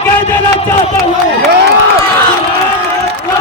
कह देना चाहता हूँ,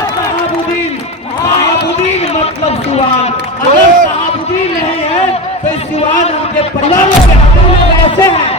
शहाबुद्दीन, शहाबुद्दीन मतलब सिवान। अगर शहाबुद्दीन नहीं है तो सिवान उनके परिवार के लोग ऐसे हैं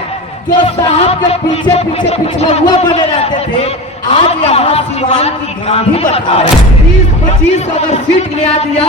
जो साहब के पीछे पीछे पिछले हुआ बने रहते थे, आज यहाँ सिवान की गांधी बता रहे। 20-25 अगर सीट ले दिया,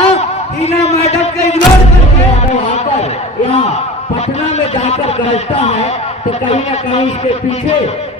हीना मैडम का इग्नोर करके आकर यहाँ पटना में जाकर गरजता है, तो कहीं ना कहीं इसके पीछे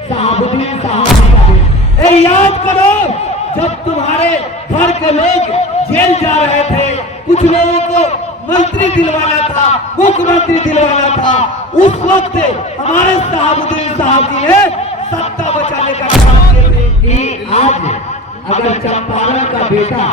शहाबुद्दीन साहब। याद करो, जब तुम्हारे घर के लोग जेल जा रहे थे, कुछ लोगों को मंत्री दिलवाना था, मुख्यमंत्री दिलवाना था, उस वक्त हमारे शहाबुद्दीन साहब जी ने सत्ता बचाने का काम किया कि आज अगर चंपारण का बेटा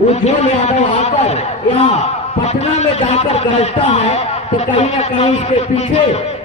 उज्जवल यादव आकर यहाँ पटना में जाकर गरजता है, तो कहीं ना कहीं इसके पीछे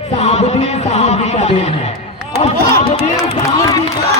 शहाबुद्दीन साहब जी का देन है। और शहाबुद्दीन साहब जी का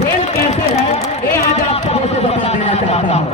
देन कैसे है, ये आज आप सबों से बता देना चाहता हूँ,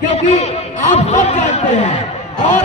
क्योंकि आप सब जानते हैं और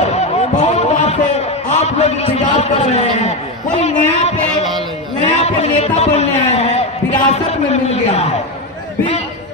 बहुत बार से आप लोग इंतजार कर रहे हैं। कोई नया पे नेता बनने आया है, विरासत में मिल गया है,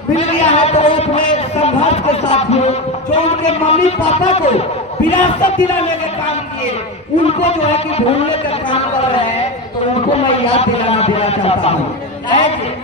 मिल गया है, तो वो अपने संघर्ष के साथ जो उनके मम्मी पापा को विरासत दिलाने के काम किए, उनको जो है कि भूलने का काम कर रहे हैं, तो उनको मैं याद दिलाना देना चाहता हूँ।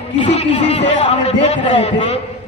किसी से हमने देख रहे थे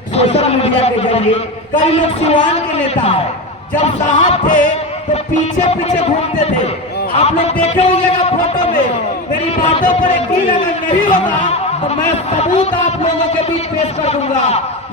सोशल मीडिया के जरिए, कई लोग सिवान के नेता है, जब साहब थे तो पीछे पीछे घूमते थे। आप लोग देखे होंगे फोटो में। मेरी बातों पर यकीन अगर नहीं होगा तो मैं सबूत आप लोगों के बीच पेश कर दूंगा।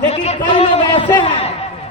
लेकिन कई लोग ऐसे हैं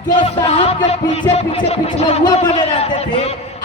जो साहब के पीछे पीछे पिछले हुआ बने रहते थे,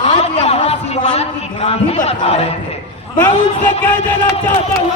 आज यहाँ सिवान की गांधी बता रहे थे। मैं उनसे कह देना चाहता हूँ,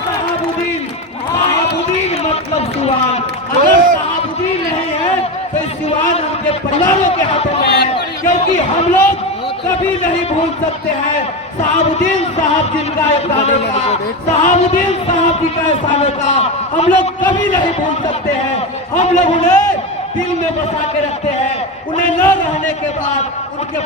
शहाबुद्दीन, शहाबुद्दीन मतलब सिवान। अगर शहाबुद्दीन नहीं है तो सिवान उनके परिवारों के हाथों में है, क्योंकि हम लोग कभी नहीं भूल सकते हैं शहाबुद्दीन साहब जिनका एहसानों का, शहाबुद्दीन साहब जी का एहसानों का हम लोग कभी नहीं भूल सकते हैं। हम लोग उन्हें दिल में बसा के रखते हैं। उन्हें न रहने के बाद उनके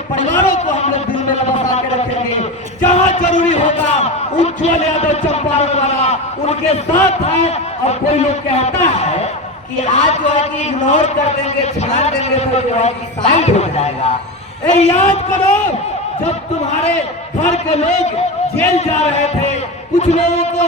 परिवारों को हम लोग दिल में बसा के रखेंगे। जहाँ जरूरी होगा उज्जवल यादव चंपारण वाला उनके साथ है। और कोई लोग कहता है कि आज जो है कि इग्नोर कर देंगे, छाड़ देंगे, तो जो है कि साइड हो जाएगा। याद करो, जब तुम्हारे घर के लोग जेल जा रहे थे, कुछ लोगों को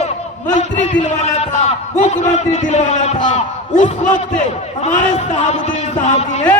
मंत्री दिलवाना था, मुख्यमंत्री दिलवाना था, उस वक्त हमारे शहाबुद्दीन साहब जी ने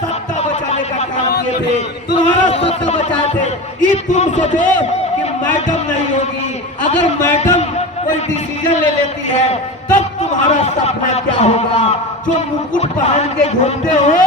सत्ता बचाने का काम किए थे, तुम्हारा सत्ता बचाए थे। ये तुम सोचो कि मैडम नहीं होगी, अगर मैडम कोई डिसीजन ले लेती है तब तुम्हारा सपना क्या होगा। जो मुकुट पहन के घूमते हो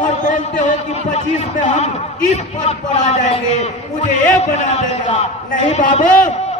और बोलते हो कि 25 में हम इस पद पर आ जाएंगे, मुझे ये बना देगा। नहीं बाबू,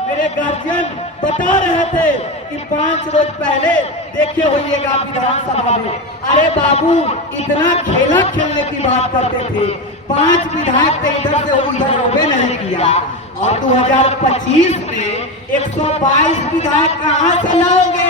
मेरे गार्जियन बता रहे थे कि 5 रोज पहले देखे होइएगा विधानसभा में, अरे बाबू इतना खेला खेलने की बात करते थे। 5 विधायक थे, इधर से उधर होबे नहीं किया। और 2025 में 122 विधायक कहाँ से लाओगे?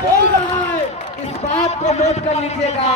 बोल रहा है, इस बात को नोट कर लीजिएगा।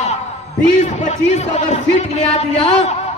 20-25 अगर सीट ले दिया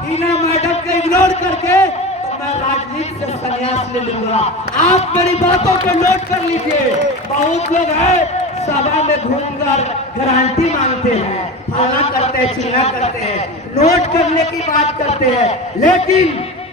हीना मैडम को इग्नोर करके, तो मैं राजनीति से संन्यास ले लूंगा। आप मेरी बातों को नोट कर लीजिए। बहुत लोग हैं सभा में घूमकर गारंटी मांगते हैं, फला करते हैं, चिल्ला करते हैं, नोट करने की बात करते हैं, लेकिन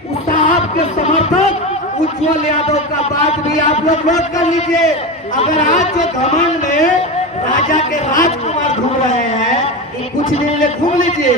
उस साहब के समर्थक उज्जवल यादव का बात भी आप लोग नोट कर लीजिए। अगर आज जो घमंड में राजा के राजकुमार घूम रहे हैं, ये कुछ दिन ले घूम लीजिए,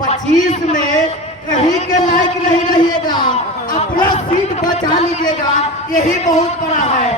25 में कहीं के लायक नहीं रहिएगा, अपना सीट बचा लीजिएगा, यही बहुत बड़ा है।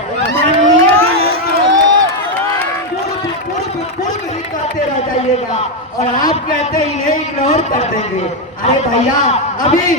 पूर्व ही करते रह जाइएगा और आप कहते हैं इन्हें इग्नोर कर देंगे। अरे भैया, अभी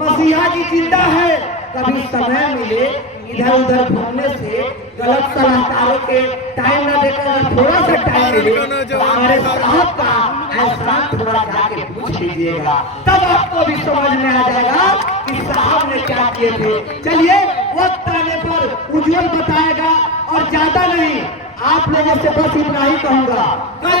मसीहा जी जिंदा है, कभी समय मिले इधर उधर घूमने से, गलत सलाहकारों के टाइम न देकर थोड़ा सा टाइम मिले तो हमारे साहब का एहसान थोड़ा जाके पूछ लीजिएगा, तब आपको भी समझ में आ जाएगा कि साहब ने क्या किए थे। चलिए, वक्त आने पर उज्जवल बताएगा। और ज्यादा नहीं, आप लोगों से बस इतना ही कहूंगा। कई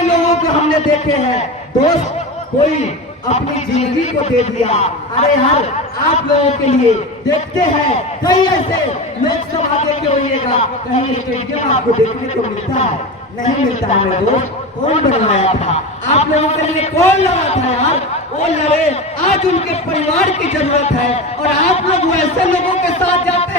लोगों को हमने देखे हैं, दोस्त कोई अपनी जिंदगी को दे दिया। अरे यार, आप लोगों के लिए देखते हैं कई ऐसे लोकसभा देखे होइएगा, कहीं स्टेडियम आपको देखने को मिलता है? नहीं मिलता है मेरे दोस्त। कौन बनवाया था? आप लोगों के लिए कौन लड़ा था यार? वो लड़े। आज उनके परिवार की जरूरत है और आप लोग वैसे लोगों के साथ जाते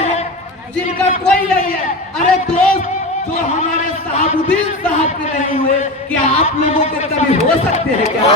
हैं जिनका कोई नहीं है। अरे दोस्त, जो हमारे शहाबुद्दीन साहब के नहीं हुए, क्या आप लोगों के कभी हो सकते हैं क्या?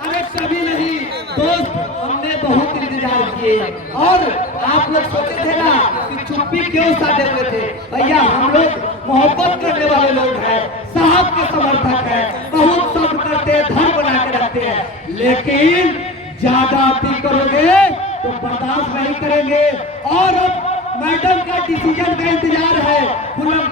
अरे कभी नहीं दोस्त, हमने बहुत इंतजार किए और आप लोग सोचे थे ना कि चुप्पी क्यों साधे हुए थे? भैया, हम लोग मोहब्बत करने वाले लोग हैं, साहब के समर्थक हैं, बहुत सब करते हैं, धर्म बना के रखते हैं, लेकिन ज्यादा अति करोगे तो बर्दाश्त नहीं करेंगे। और अब मैडम का डिसीजन का इंतजार है,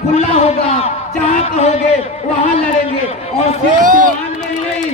खुला होगा, जहाँ कहोगे वहाँ लड़ेंगे। और सिर्फ सिवान में ही नहीं,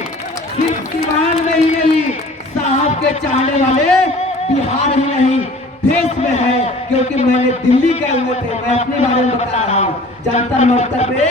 सिर्फ सिवान में ही नहीं, साहब के चाहने वाले बिहार ही नहीं देश में है। क्योंकि मैंने दिल्ली गए हुए थे, मैं अपने बारे में बता रहा हूँ, जंतर मंतर पे,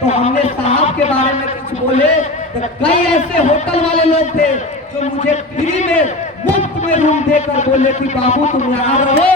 तो हमने साहब के बारे में कुछ बोले तो कई ऐसे होटल वाले लोग थे जो मुझे फ्री में मुफ्त में रूम देकर बोले कि बाबू तुम यहाँ रहो,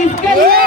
इसके लिए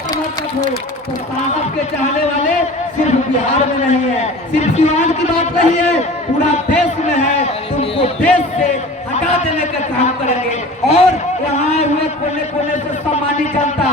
समर्थक हो। तो साहब के चाहने वाले सिर्फ बिहार में नहीं है, सिर्फ सिवान की बात नहीं है, पूरा देश में है। तुमको देश से हटा देने का काम करेंगे। और यहाँ हुए कोने कोने से सम्मानित जनता,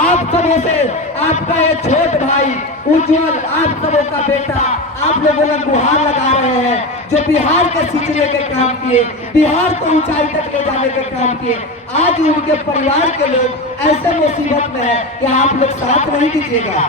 आप सबों से, आपका ये छोट भाई उज्जवल, आप सबों का बेटा, आप लोगों ने गुहार लगा रहे हैं, जो बिहार के सींचने के काम किए, बिहार को ऊंचाई तक ले जाने के काम किए। आज उनके परिवार के लोग ऐसे मुसीबत में है कि आप लोग साथ नहीं दीजिएगा,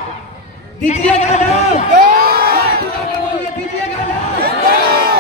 दीजिएगा ना? दीजिएगा ना?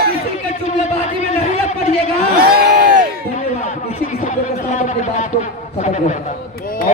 किसी के जुमलेबाजी में नहीं लग पड़िएगा। धन्यवाद। इसी की शब्दों के साथ अपनी बात को खत्म करता हूं।